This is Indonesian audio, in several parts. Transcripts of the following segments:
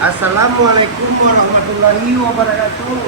Assalamualaikum warahmatullahi wabarakatuh.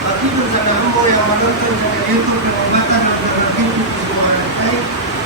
Bagi bersama hamba yang menonton channel YouTube pengobatan alternatif jiwa rantai,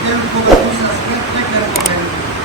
jangan lupa subscribe, like dan komen.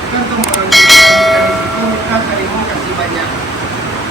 Dan tombol komentar. Terima kasih banyak.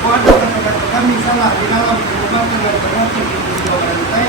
Kalau ada kata-kata kami salah di dalam pengobatan alternatif jiwa rantai,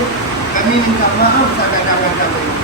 kami minta maaf sedalam-dalamnya.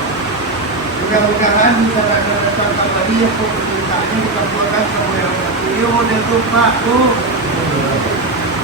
Mudah-mudahan bisa datang sama dia kok permintaannya dikabulkan sama yang beliau model lupa tuh.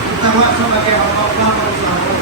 Kita wak sebagai hamba-hamba berusaha.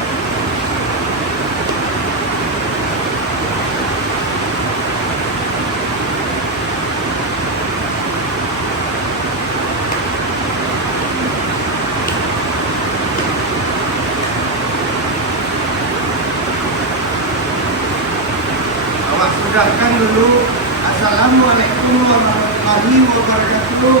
Sudahkan dulu. Assalamualaikum warahmatullahi wabarakatuh.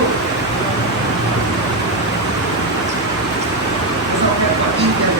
Sampai pagi kan.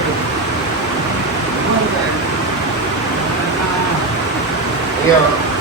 Iya.